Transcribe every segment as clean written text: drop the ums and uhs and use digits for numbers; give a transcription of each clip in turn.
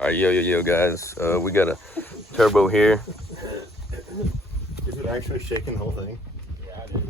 All right, yo, guys. We got a turbo here. Is it actually shaking the whole thing? Yeah, it is.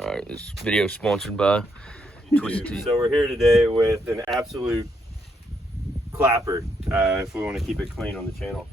All right, this video is sponsored by Twisted. So we're here today with an absolute clapper, if we want to keep it clean on the channel.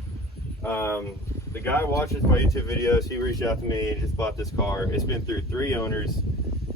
The guy watches my YouTube videos. He reached out to me and just bought this car. It's been through 3 owners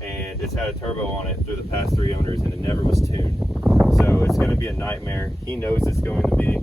and it's had a turbo on it through the past 3 owners and it never was tuned. So it's going to be a nightmare. He knows it's going to be,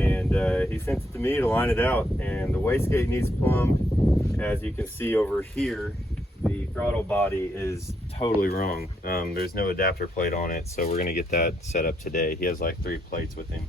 and he sent it to me to line it out. And the wastegate needs plumbed. As you can see over here, the throttle body is totally wrong. There's no adapter plate on it, so we're going to get that set up today. He has like 3 plates with him,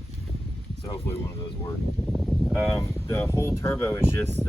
so hopefully one of those work. The whole turbo is just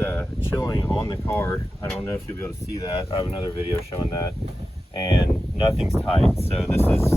chilling on the car. I don't know if you'll be able to see that. I have another video showing that, and nothing's tight. So this is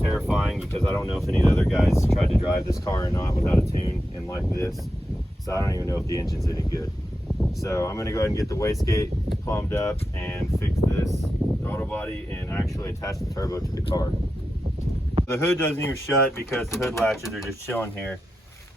terrifying because I don't know if any other guys tried to drive this car or not without a tune and like this. So I don't even know if the engine's any good. So I'm gonna go ahead and get the wastegate plumbed up and fix this throttle body and actually attach the turbo to the car. The hood doesn't even shut because the hood latches are just chilling here.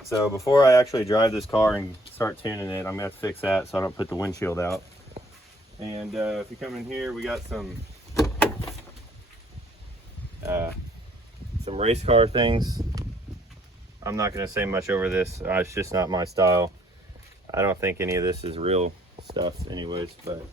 So before I actually drive this car and start tuning it, I'm gonna have to fix that so I don't put the windshield out. And if you come in here, we got some race car things. I'm not gonna say much over this. It's just not my style. I don't think any of this is real stuff anyways, but.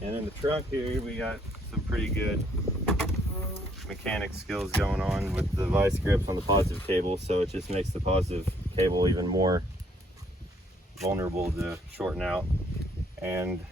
And in the trunk here, we got some pretty good mechanic skills going on with the vice grips on the positive cable, so it just makes the positive cable even more vulnerable to shorten out. And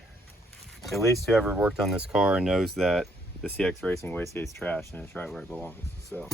at least whoever worked on this car knows that the CX Racing wastegate's trash and it's right where it belongs. So,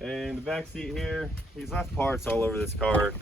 and the back seat here, he's left parts all over this car.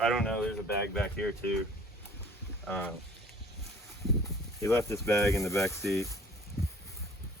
I don't know, there's a bag back here too. He left this bag in the back seat.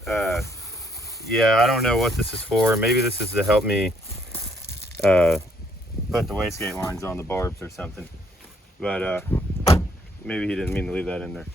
Yeah, I don't know what this is for. Maybe this is to help me put the wastegate lines on the barbs or something. But maybe he didn't mean to leave that in there.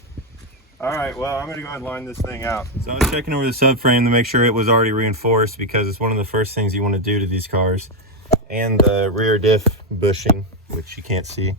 All right, well, I'm gonna go ahead and line this thing out. So I was checking over the subframe to make sure it was already reinforced because it's one of the first things you want to do to these cars. And the rear diff bushing, which you can't see.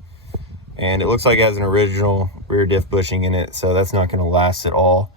And it looks like it has an original rear diff bushing in it, so that's not gonna last at all.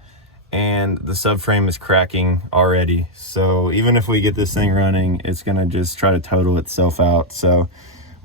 And the subframe is cracking already, so even if we get this thing running, it's gonna just try to total itself out. So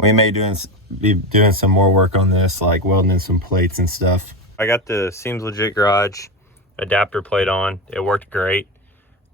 we may be doing some more work on this, like welding in some plates and stuff. I got the Seems Legit Garage adapter plate on. It worked great.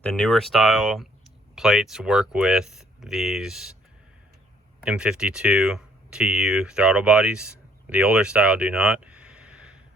The newer style plates work with these M52 TU throttle bodies. The older style do not,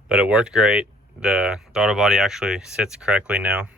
but it worked great. The throttle body actually sits correctly now.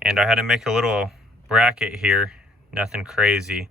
And I had to make a little bracket here, nothing crazy,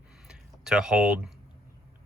to hold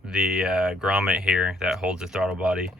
the grommet here that holds the throttle body.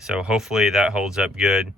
So hopefully that holds up good.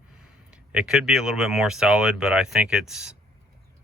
It could be a little bit more solid, but I think it's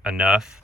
enough.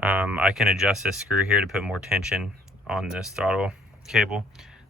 I can adjust this screw here to put more tension on this throttle cable.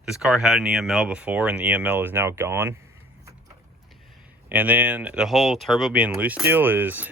This car had an EML before and the EML is now gone. And then the whole turbo being loose deal is,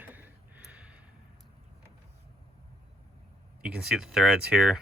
you can see the threads here,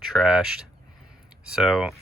trashed. So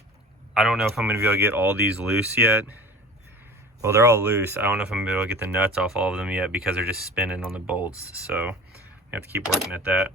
I don't know if I'm gonna be able to get all these loose yet. Well, they're all loose. I don't know if I'm gonna be able to get the nuts off all of them yet because they're just spinning on the bolts. So I have to keep working at that.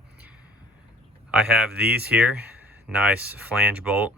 I have these here, nice flange bolt.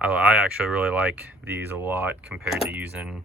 I actually really like these a lot compared to using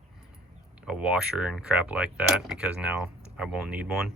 a washer and crap like that, because now I won't need one.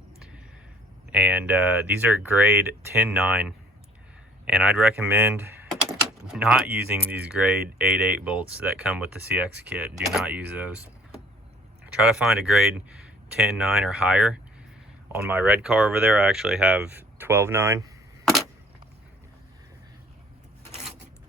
And these are grade 10-9, and I'd recommend not using these grade 8-8 bolts that come with the CX kit. Do not use those. Try to find a grade 10-9 or higher. On my red car over there, I actually have 12-9.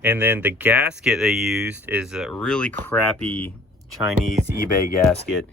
And then the gasket they used is a really crappy Chinese eBay gasket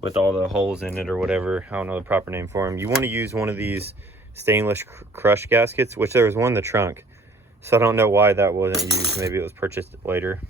with all the holes in it or whatever. I don't know the proper name for them. You want to use one of these stainless crush gaskets, which there was one in the trunk. So I don't know why that wasn't used. Maybe it was purchased later.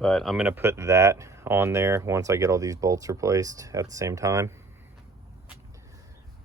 But I'm going to put that on there once I get all these bolts replaced at the same time.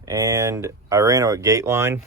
And I ran a gate line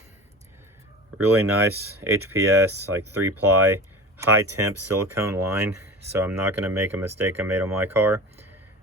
Really nice HPS, like 3-ply, high temp silicone line. So I'm not gonna make a mistake I made on my car.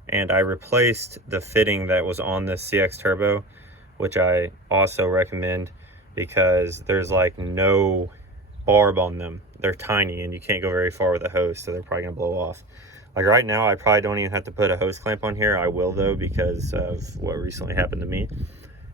And I replaced the fitting that was on the CX Turbo, which I also recommend because there's like no barb on them. They're tiny and you can't go very far with a hose, so they're probably gonna blow off. Like right now, I probably don't even have to put a hose clamp on here. I will though, because of what recently happened to me.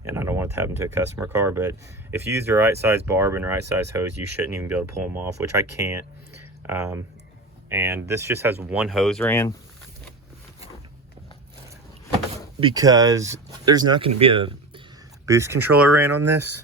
And I don't want it to happen to a customer car, but if you use the right size barb and right size hose, you shouldn't even be able to pull them off, which I can't. And this just has one hose ran because there's not going to be a boost controller ran on this.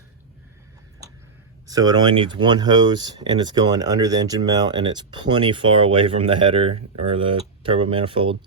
So it only needs one hose, and it's going under the engine mount, and it's plenty far away from the header or the turbo manifold.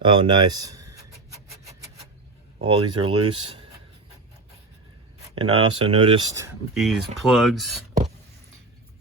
Oh, nice. All these are loose. And I also noticed these plugs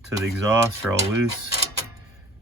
to the exhaust are all loose.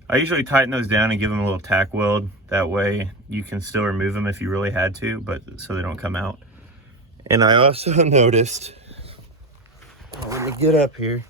I usually tighten those down and give them a little tack weld. That way you can still remove them if you really had to, but so they don't come out. And I also noticed, let me get up here.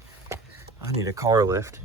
I need a car lift.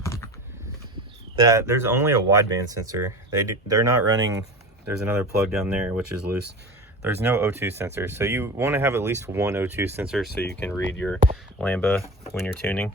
That there's only a wideband sensor. They're not running, there's another plug down there which is loose. There's no O2 sensor, so you want to have at least one O2 sensor so you can read your lambda when you're tuning.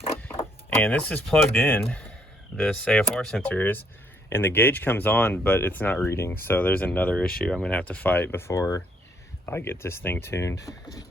And this is plugged in, this AFR sensor is, and the gauge comes on, but it's not reading. So there's another issue I'm gonna have to fight before I get this thing tuned.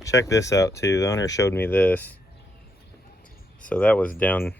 Check this out too. The owner showed me this. So that was down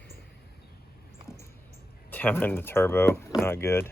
in the turbo. Not good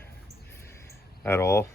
at all.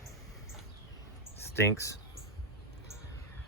Stinks.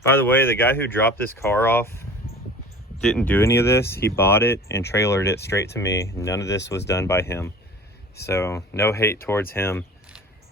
By the way, the guy who dropped this car off didn't do any of this. He bought it and trailered it straight to me. None of this was done by him. So no hate towards him.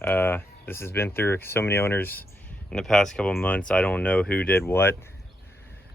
This has been through so many owners in the past couple of months. I don't know who did what.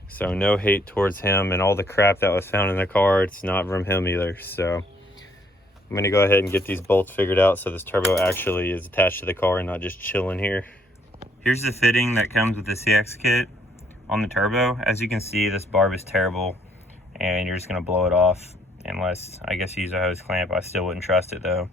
So no hate towards him, and all the crap that was found in the car, it's not from him either. So I'm gonna go ahead and get these bolts figured out so this turbo actually is attached to the car and not just chilling here. Here's the fitting that comes with the CX kit on the turbo. As you can see, this barb is terrible and you're just gonna blow it off unless, I guess, you use a hose clamp. I still wouldn't trust it though,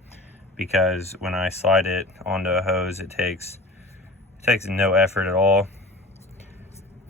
because when I slide it onto a hose, it takes no effort at all,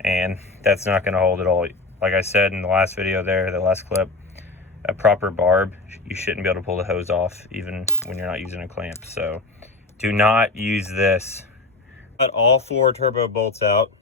and that's not gonna hold at all. Like I said in the last video there, the last clip, a proper barb, you shouldn't be able to pull the hose off even when you're not using a clamp. So do not use this. Got all 4 turbo bolts out.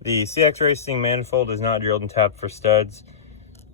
The CX Racing manifold is not drilled and tapped for studs,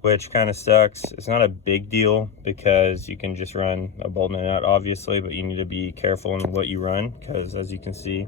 which kind of sucks. It's not a big deal because you can just run a bolt and a nut, obviously, but you need to be careful in what you run, because as you can see,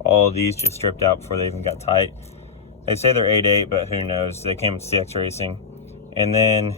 all of these just stripped out before they even got tight. They say they're 8/8, but who knows? They came with CX Racing. And then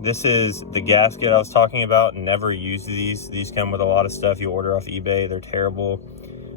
this is the gasket I was talking about. Never use these. These come with a lot of stuff you order off eBay. They're terrible.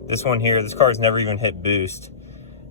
This one here, this car's never even hit boost,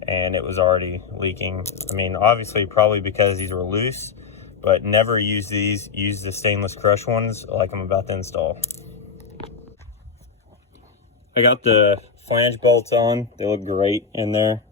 and it was already leaking. I mean, obviously probably because these were loose, but never use these. Use the stainless crush ones like I'm about to install. I got the flange bolts on. They look great in there.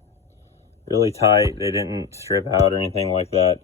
Really tight. They didn't strip out or anything like that.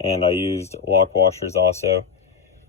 And I used lock washers also.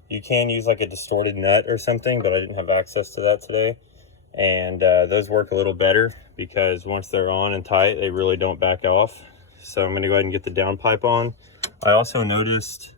You can use like a distorted nut or something, but I didn't have access to that today. And those work a little better because once they're on and tight, they really don't back off. So I'm gonna go ahead and get the downpipe on. I also noticed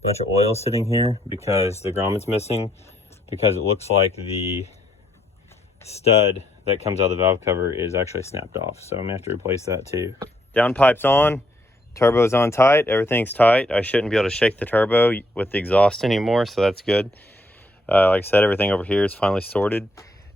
a bunch of oil sitting here because the grommet's missing, because it looks like the stud that comes out of the valve cover is actually snapped off. So I'm gonna have to replace that too. Downpipe's on, turbo's on tight, everything's tight. I shouldn't be able to shake the turbo with the exhaust anymore, so that's good. Like I said, everything over here is finally sorted.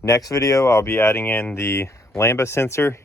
Next video, I'll be adding in the lambda sensor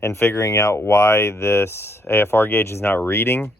and figuring out why this AFR gauge is not reading,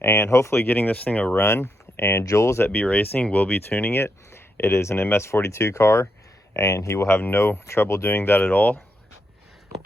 and hopefully getting this thing a run. And Jules at B Racing will be tuning it. It is an MS42 car, and he will have no trouble doing that at all.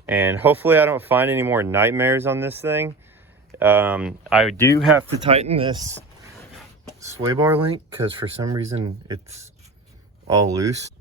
And hopefully I don't find any more nightmares on this thing. I do have to tighten this sway bar link because for some reason it's all loose.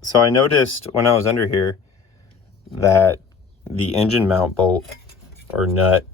So I noticed when I was under here that the engine mount bolt or nut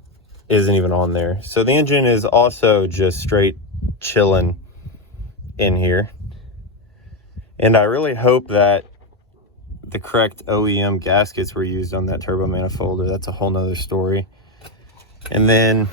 isn't even on there. So the engine is also just straight chilling in here. And I really hope that the correct OEM gaskets were used on that turbo manifold, or that's a whole nother story. And then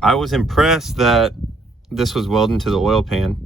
I was impressed that this was welded into the oil pan,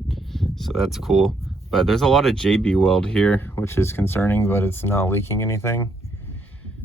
so that's cool. But there's a lot of JB weld here, which is concerning, but it's not leaking anything.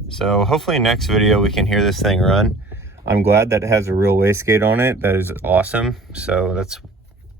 So hopefully next video we can hear this thing run. I'm glad that it has a real wastegate on it. That is awesome. So that's,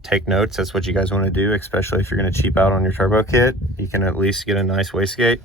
take notes. That's what you guys want to do, especially if you're going to cheap out on your turbo kit. You can at least get a nice wastegate.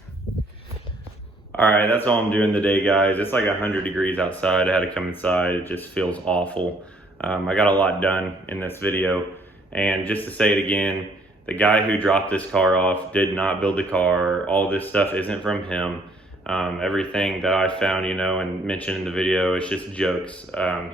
All right, that's all I'm doing today, guys. It's like 100 degrees outside. I had to come inside. It just feels awful. I got a lot done in this video. And just to say it again, the guy who dropped this car off did not build the car. All this stuff isn't from him. Everything that I found, you know, and mentioned in the video is just jokes.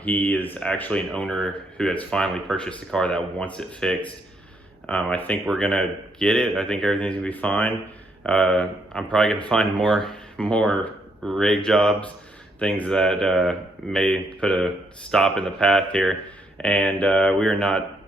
He is actually an owner who has finally purchased a car that wants it fixed. I think we're gonna get it. I think everything's gonna be fine. I'm probably gonna find more rig jobs, things that may put a stop in the path here. And we are not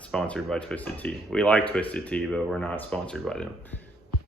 sponsored by Twisted Tea. We like Twisted Tea, but we're not sponsored by them.